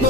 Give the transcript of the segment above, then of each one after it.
ما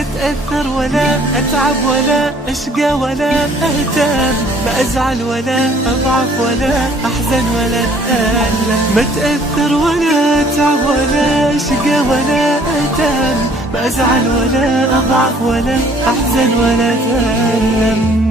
اتأثر ولا أتعب ولا أشقى ولا أهتم، ما أزعل ولا أضعف ولا أحزن ولا أتألم. ما اتأثر ولا أتعب ولا أشقى ولا أهتم، ما أزعل ولا أضعف ولا أحزن ولا أتألم.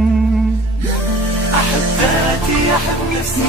أحب ذاتي أحب نفسي،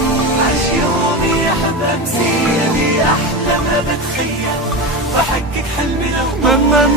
أعيش يومي أحب أمسي، أبي أحلم أتخيل وأحقق حلمي لو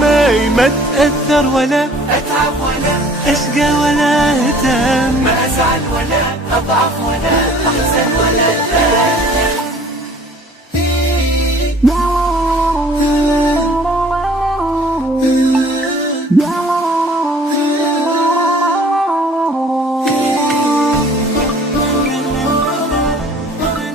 ما أتأثر ولا أتعب ولا أشقى ولا أهتم، ما أزعل ولا أضعف ولا أحزن ولا أتألم.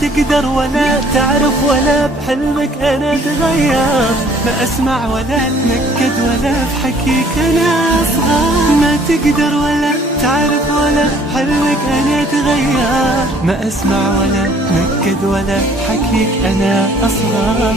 تقدر ولا تعرف ولا بحلمك أنا أتغير، ما أسمع ولا أتنكد ولا بحكيك أنا أصغر. ما تقدر ولا تعرف ولا بحلمك أنا أتغير، ما أسمع ولا أتنكد ولا بحكيك أنا أصغر.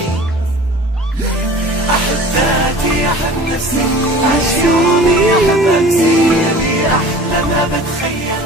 أحب ذاتي أحب نفسي، أعيش يومي أحب أمسي، أبي أحلم أتخيل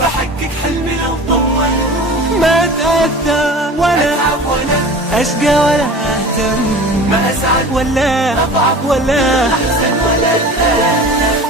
بحقق حلمي لو طول. ما أتأثر ولا أتعب ولا أشقى ولا أهتم، ما أزعل ولا أضعف ولا أحزن ولا أتألم.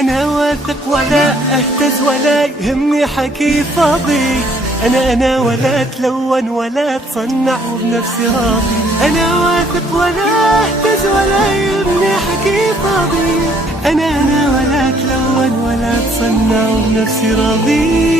أنا واثق ولا أهتز ولا يهمني حكي فاضي، أنا ولا أتلون ولا أتصنع وبنفسي راضي. أنا واثق ولا أهتز ولا يهمني حكي فاضي، أنا ولا أتلون ولا أتصنع وبنفسي راضي.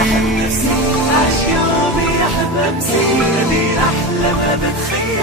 أحب نفسي، أعيش يومي أحب أمسي، أبي أحلم أتخيل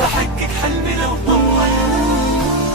بحقق حلمي لو طول.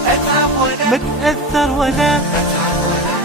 أتعب ولا ما أتأثر ولا أتعب ولا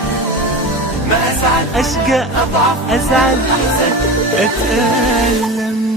ما أزعل أشقى أضعف أزعل أحزن أتألم.